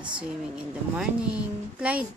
Swimming in the morning. Clyde.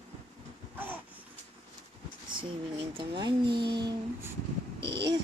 Swimming in the morning. Yeah.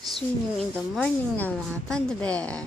Swimming in the morning na mga panda bear.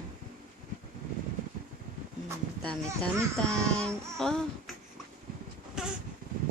Tummy time. Oh.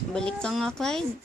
Balik ka nga, Clyde.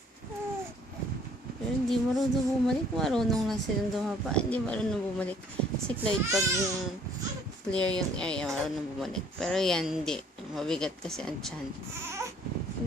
Pero hindi marunong bumalik. Marunong lang silang dumapa. Hindi marunong bumalik. Si Clyde pag clear yung area, marunong bumalik. Pero yan, hindi. Mabigat kasi ang tiyan.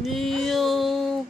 Diyo.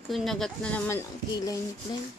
Kinagat na naman ang kilay ni Clyde.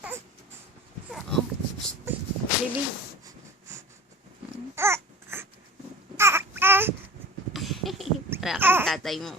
Oh. Baby. Para kang tatay mo.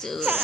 Tsura.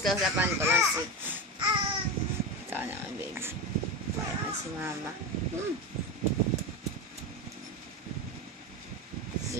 Kausapan ko lang si ikaw naman, baby. Kaya si mama.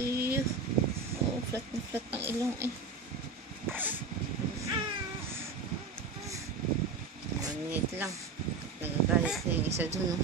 Iyo. Oh, flat na flat ng ilong eh. 1 minute lang. Nagagalit na yung isa dun, oh.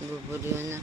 Bubuliw na.